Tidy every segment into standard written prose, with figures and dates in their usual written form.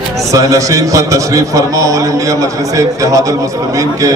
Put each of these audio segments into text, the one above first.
सहनशीन पर तशरीफ फरमा ऑल इंडिया मजलिस इत्तेहादुल मुस्लिमीन के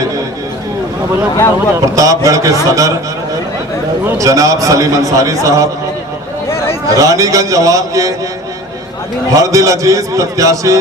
प्रतापगढ़ के सदर जनाब सलीम अंसारी साहब, रानीगंज अवाम के हर दिल अजीज प्रत्याशी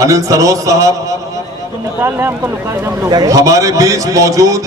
अनिल सरोज साहब, हमारे बीच मौजूद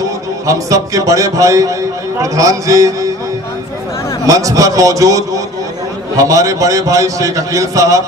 हम सब के बड़े भाई प्रधान जी, मंच पर मौजूद हमारे बड़े भाई शेख अकील साहब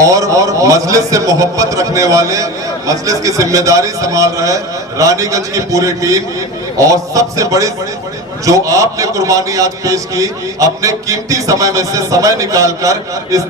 और मजलिस से मोहब्बत रखने वाले, मजलिस की जिम्मेदारी संभाल रहे रानीगंज की पूरी टीम, और सबसे बड़ी जो आपने कुर्बानी आज पेश की, अपने कीमती समय में से समय निकालकर इस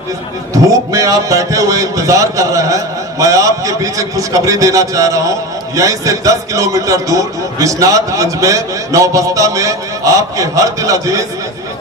धूप में आप बैठे हुए इंतजार कर रहे हैं। मैं आपके बीच एक खुशखबरी देना चाह रहा हूं। यहीं से 10 किलोमीटर दूर विश्वनाथगंज में नौबस्ता में आपके हर दिल अजीज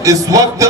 इस वक्त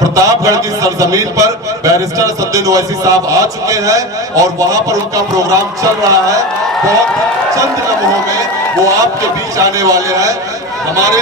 प्रतापगढ़ की सरजमीन पर बैरिस्टर असदुद्दीन ओवैसी साहब आ चुके हैं और वहां पर उनका प्रोग्राम चल रहा है। बहुत चंद लम्हों में वो आपके बीच आने वाले हैं। हमारे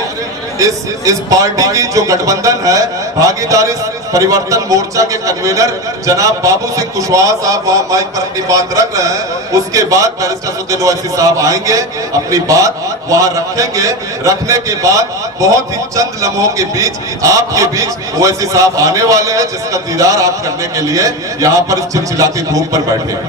इस पार्टी की जो गठबंधन है, भागीदारी परिवर्तन मोर्चा के कन्वीनर जनाब बाबू सिंह कुशवाहा साहब वहां माइक पर अपनी बात रख रहे हैं। उसके बाद बैरिस्टर असदुद्दीन ओवैसी साहब आएंगे, अपनी बात वहां रखेंगे। रखने के बाद बहुत ही चंद लम्हों के बीच आपके बीच ओवैसी साहब आने वाले हैं, जिसका दीदार आप करने के लिए यहाँ पर इस चिलचिलाती धूप पर बैठे हैं।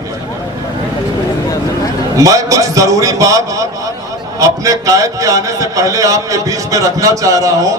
मैं कुछ जरूरी बात अपने कायद के आने से पहले आपके बीच में रखना चाह रहा हूं।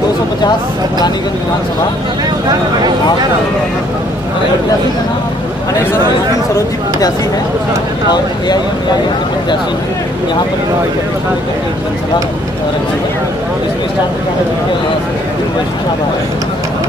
250 रानीगंज विधानसभा अनिल सरोज जी प्रत्याशी हैं और AIM के प्रत्याशी हैं। यहाँ पर विधानसभा रखी है, इसमें स्टार्ट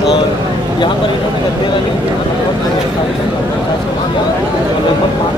और यहाँ पर इन्होंने गद्दे वाली लगभग 5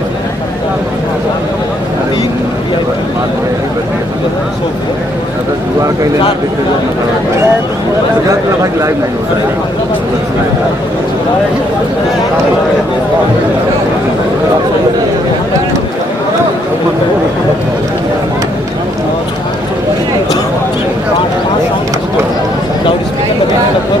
लाउड स्पीकर लगे हैं लगभग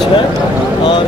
6 और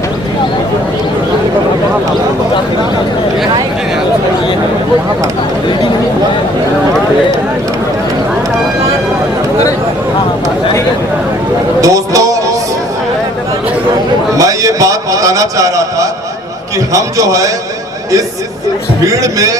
दोस्तों, मैं ये बात बताना चाह रहा था कि हम जो है इस भीड़ में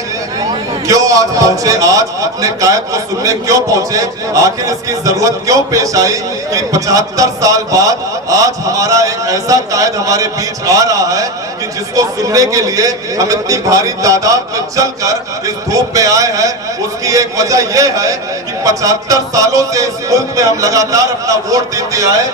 क्यों आज पहुंचे, आज अपने कायद को सुनने क्यों पहुंचे, आखिर इसकी जरूरत क्यों पेश आई कि 75 साल बाद आज हमारा एक ऐसा कायद हमारे बीच आ रहा है कि जिसको सुनने के लिए हम इतनी भारी तादाद में चलकर इस धूप में आए हैं। उसकी एक वजह यह है कि 75 सालों से इस मुल्क में हम लगातार अपना वोट देते आए,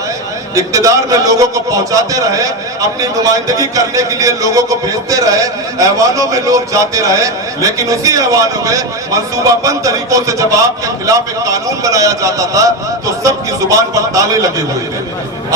इक्तिदार में लोगों को पहुंचाते रहे, अपनी नुमाइंदगी करने के लिए लोगों को भेजते रहे, ऐवानों में लोग जाते रहे, लेकिन उसी ऐवानों में मंसूबाबंद तरीकों से जब आपके खिलाफ एक कानून बनाया जाता था तो सबकी जुबान पर ताले लगे हुए थे।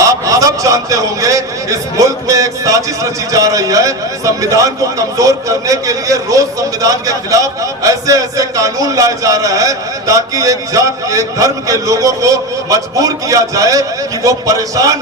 आप सब जानते होंगे इस मुल्क में एक साजिश रची जा रही है संविधान को कमजोर करने के लिए। रोज संविधान के खिलाफ ऐसे ऐसे कानून लाए जा रहे हैं ताकि एक जात, एक धर्म के लोगों को मजबूर किया जाए कि वो परेशान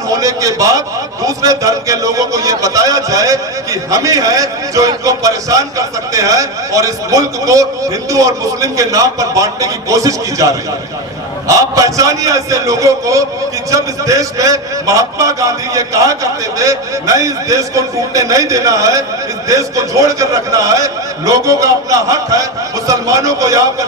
होने के बाद दूसरे धर्म के लोगों को ये बताया जाए कि हम ही हैं जो इनको परेशान कर सकते हैं, और इस मुल्क को हिंदू और मुस्लिम के नाम पर बांटने की कोशिश की जा रही है। आप पहचानिए ऐसे लोगों को कि जब इस देश में महात्मा गांधी ये कहा करते थे, नहीं इस देश को टूटने नहीं देना है, इस देश को जोड़कर रखना है, लोगों का अपना हक है, मुसलमानों को यहाँ पर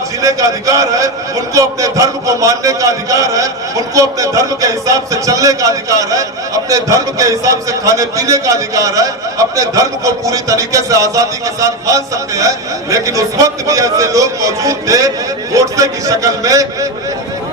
जीने का अधिकार है, उनको अपने धर्म को मानने का अधिकार है, उनको अपने धर्म के हिसाब से चलने का अधिकार है, अपने धर्म के हिसाब से खाने पीने का अधिकार है, अपने धर्म को पूरी तरीके से आजादी के साथ मान सकते हैं। लेकिन उस वक्त भी ऐसे लोग मौजूद थे गोडसे की शक्ल में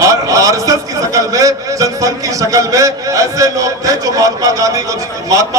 आरएसएस की शक्ल में, जनसंघ की शक्ल में ऐसे लोग थे जो महात्मा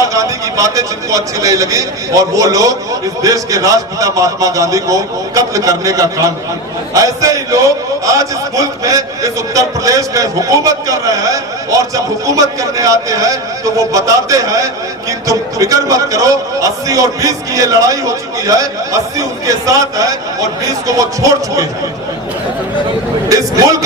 गांधी की बातें जिनको अच्छी नहीं लगी, और वो लोग इस देश के राष्ट्रपिता महात्मा गांधी को कत्ल करने का काम किया। ऐसे ही लोग आज इस मुल्क में, इस उत्तर प्रदेश में हुकूमत कर रहे हैं, और जब हुकूमत करने आते हैं तो वो बताते हैं कि तुम फिक्र मत करो, 80 और 20 की ये लड़ाई हो चुकी है, 80 उनके साथ है और 20 को वो छोड़ चुके हैं। इस मुल्क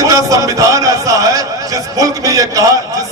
का संविधान ऐसा है जिस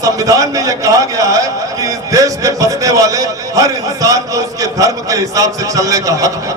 संविधान में ये कहा गया है कि इस देश में बसने वाले हर इंसान को उसके धर्म के हिसाब से चलने का हक है।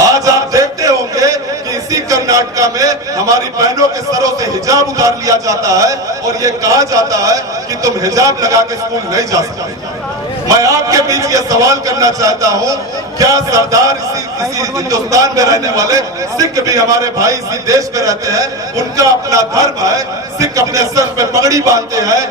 आज आप देखते होंगे कि इसी कर्नाटका में हमारी बहनों के सरों से हिजाब उतार लिया जाता है और ये कहा जाता है कि तुम हिजाब लगा के स्कूल नहीं जा सकते। मैं आपके बीच ये सवाल करना चाहता हूँ, क्या सरदार इसी हिंदुस्तान में रहने वाले सिख भी हमारे भाई इसी देश में रहते हैं, उनका अपना धर्म है, सिख अपने सर पे पगड़ी बांधते हैं,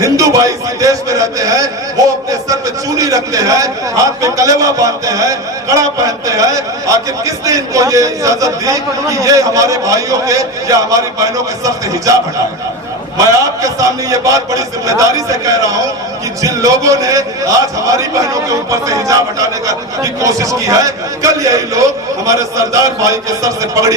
हिंदू भाई इसी देश में रहते हैं, वो अपने सर पे चूनी रखते हैं, हाथ में कलेवा बांधते हैं, कड़ा पहनते हैं। आखिर किसने इनको ये इजाजत दी कि ये हमारे भाइयों के या हमारी बहनों के सर से हिजाब हटाए? मैं आपके सामने ये बात बड़ी जिम्मेदारी से कह रहा हूँ कि जिन लोगों ने आज हमारी बहनों के ऊपर से हिजाब हटाने की कोशिश की है, कल यही लोग हमारे सरदार भाई के सर से पगड़ी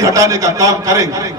हटाने का काम करेंगे।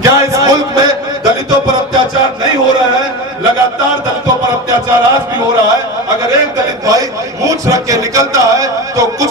क्या इस मुल्क में दलितों पर अत्याचार नहीं हो रहा है? लगातार दलितों पर अत्याचार आज भी हो रहा है। अगर एक दलित भाई मूंछ रख के निकलता है तो कुछ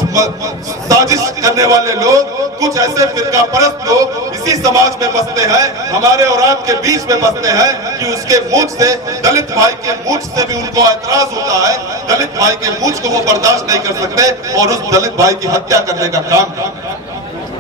साजिश करने वाले लोग, कुछ ऐसे फिरका परस्त लोग इसी समाज में बसते हैं, हमारे और आपके बीच में बसते हैं कि उसके मूंछ से, दलित भाई के मूंछ से भी उनको ऐतराज होता है। दलित भाई के मूंछ को वो बर्दाश्त नहीं कर सकते और उस दलित भाई की हत्या करने का काम करते हैं।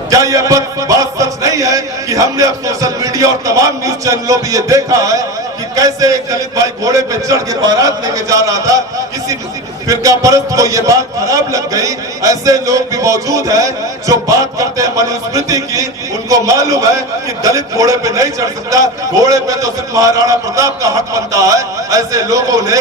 क्या यह बात सच नहीं है कि हमने अब सोशल मीडिया और तमाम न्यूज चैनलों पर यह देखा है कि कैसे एक दलित भाई घोड़े पे चढ़ के बारात लेके जा रहा था, किसी फिरका परस्त को ये बात खराब लग गई। ऐसे लोग भी मौजूद हैं जो बात करते हैं मनुस्मृति की, उनको मालूम है कि दलित घोड़े पे नहीं चढ़ सकता, घोड़े पे तो सिर्फ महाराणा प्रताप का हक बनता है। ऐसे लोगों ने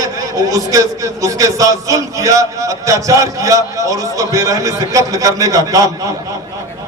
उसके साथ जुल्म किया, अत्याचार किया और उसको बेरहमी से कत्ल करने का काम किया।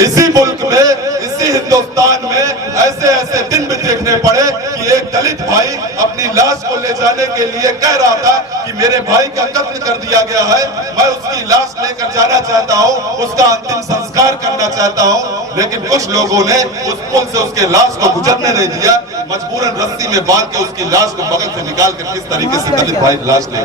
इसी मुल्क में, इसी हिंदुस्तान में ऐसे दिन भी देखने पड़े कि एक दलित भाई अपनी लाश को ले जाने के लिए कह रहा था कि मेरे भाई का कत्ल कर दिया गया है, मैं उसकी लाश लेकर जाना चाहता हूँ, उसका अंतिम संस्कार करना चाहता हूँ, लेकिन कुछ लोगों ने उस पुल से उसके लाश को गुजरने नहीं दिया, मजबूरन रस्सी में बांध के उसकी लाश को बगल से निकाल कर किस तरीके से दलित भाई लाश ले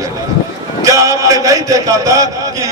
गए। क्या आपने नहीं देखा था कि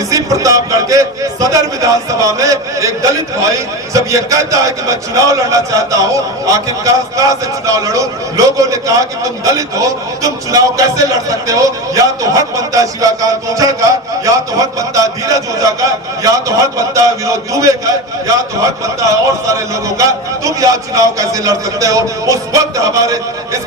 इसी प्रतापगढ़ के सदर विधानसभा में एक दलित भाई जब ये कहता है कि मैं चुनाव लड़ना चाहता हूँ, आखिर कहां से चुनाव लड़ूं? लोगों ने कहा कि तुम दलित हो, तुम चुनाव कैसे लड़ सकते हो? या तो हक बनता है शिवाकांत ओझा का, या तो हक बनता है धीरज ओझा का, या तो हक बनता है विनोद दुबे का, या तो हक बनता है और सारे लोगों का। तुम यहाँ चुनाव कैसे लड़ सकते हो? उस वक्त हमारे इस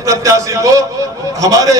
प्रत्याशी को हमारे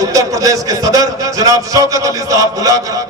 उत्तर प्रदेश के सदर जनाब शौकत अली साहब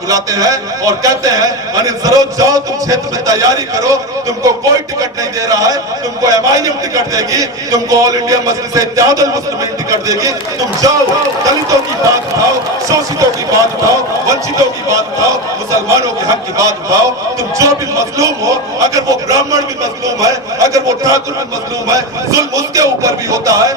बुलाते हैं और कहते हैं अनिल सरोज जाओ, तुम क्षेत्र में तैयारी करो, तुमको कोई टिकट नहीं दे रहा है, तुमको MIM टिकट देगी, तुमको ऑल इंडिया मजलिस इत्तेहादुल मुस्लिमीन टिकट देगी, तुम जाओ, दलितों की बात उठाओ, शोषितों की बात उठाओ, वंचितों की बात उठाओ, मुसलमानों के हक की बात उठाओ। तुम जो भी मजलूम हो, अगर वो ब्राह्मण भी मजलूम है, अगर वो ठाकुर भी मजलूम है, जुल्म उसके ऊपर भी होता है,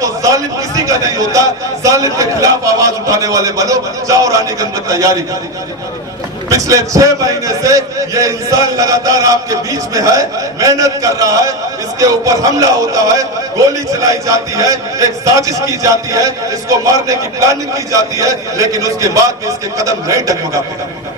तो जालिम किसी का नहीं होता। जालिम के खिलाफ आवाज उठाने वाले बनो, जाओ रानीगंज में तैयारी करो। पिछले 6 महीने से ये इंसान लगातार आपके बीच में है, मेहनत कर रहा है, इसके ऊपर हमला होता है, गोली चलाई जाती है, एक साजिश की जाती है, इसको मारने की प्लानिंग की जाती है, लेकिन उसके बाद भी इसके कदम नहीं डगमगाते।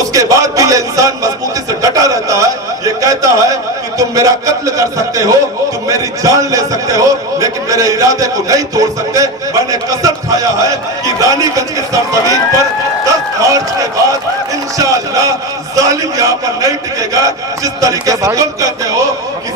उसके बाद भी ये इंसान मजबूती से डटा रहता है, ये कहता है कि तुम मेरा कत्ल कर सकते हो, तुम मेरी जान ले सकते हो, लेकिन मेरे इरादे को नहीं तोड़ सकते। मैंने कसम खाया है कि रानीगंज की सरजमीन पर 10 मार्च के बाद इंशाअल्लाह जालिम यहाँ पर नहीं टिकेगा। जिस तरीके से तुम कहते हो कि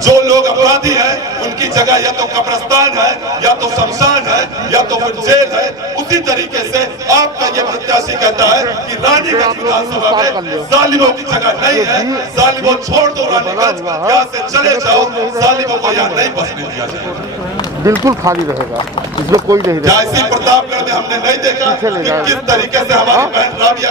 जो लोग अपराधी हैं उनकी जगह या तो कब्रिस्तान है, या तो शमशान है, या तो फिर जेल है, उसी तरीके से आपका ये प्रत्याशी कहता है कि रानीगंज विधानसभा में जालिमों की जगह नहीं है, जालिमों छोड़ दो रानीगंज, यहाँ से चले जाओ, जालिमों को यहाँ नहीं बसने दिया जाएगा, बिल्कुल खाली रहेगा, इसमें कोई नहीं रहेगा। इसी प्रतापगढ़ में हमने नहीं देखा कि किस तरीके से हमारी बहन राबिया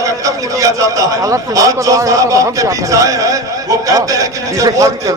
का कत्ल किया जाता है। आज जो साहब आपके बीच आए हैं वो कहते हैं कि मुझे वोट दे,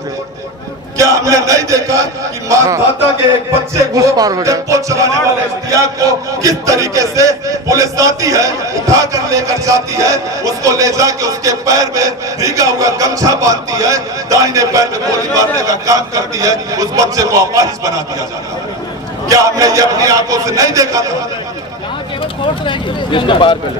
क्या हमने नहीं देखा कि मानधाता के एक बच्चे को टेम्पो चलाने वाले इश्तियाक को किस तरीके से पुलिस आती है, उठाकर लेकर जाती है, उसको ले जाके उसके पैर में भीगा हुआ गमछा बांधती है, दाहिने पैर में गोली मारने का काम करती है, उस बच्चे को अपाहिज बना दिया जाता है। क्या हमने ये अपनी आंखों से नहीं देखा था?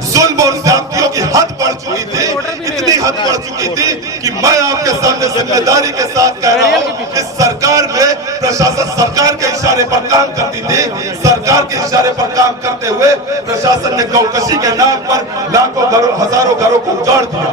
जुल्म और ज्यादतियों की हद बढ़ चुकी थी, इतनी हद बढ़ चुकी थी कि मैं आपके सामने जिम्मेदारी के साथ कह रहा हूं, इस सरकार में प्रशासन सरकार के इशारे पर काम करती थी, सरकार के इशारे पर काम करते हुए प्रशासन ने गौकशी के नाम पर लाखों घरों हजारों घरों को उजाड़ दिया।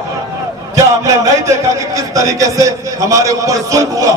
क्या हमने नहीं देखा कि किस तरीके से हमारे ऊपर जुल्म हुआ?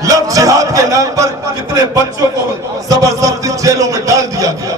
लव जिहाद के नाम पर कितने बच्चों को जबरदस्ती जेलों में डाल दिया गया,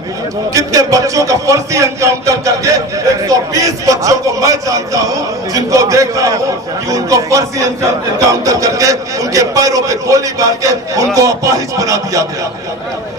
कितने बच्चों का फर्जी एनकाउंटर करके 120 बच्चों को मैं जानता हूं जिनको देख रहा हूं कि उनको फर्जी एनकाउंटर करके उनके पैरों पे गोली मार के उनको अपाहिज बना दिया गया।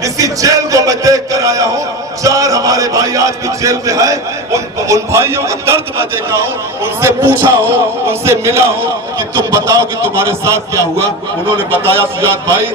इसी जेल को मैं देख कर आया हूं, 4 हमारे भाई आज भी जेल में हैं। उन भाइयों का दर्द मैं देखा हूं, उनसे पूछा हो, उनसे मिला हो कि तुम बताओ कि तुम्हारे साथ क्या हुआ। उन्होंने बताया, सुजात भाई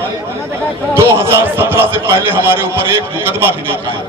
2017 से पहले हमारे ऊपर एक मुकदमा भी नहीं कायम,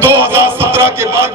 2017 के बाद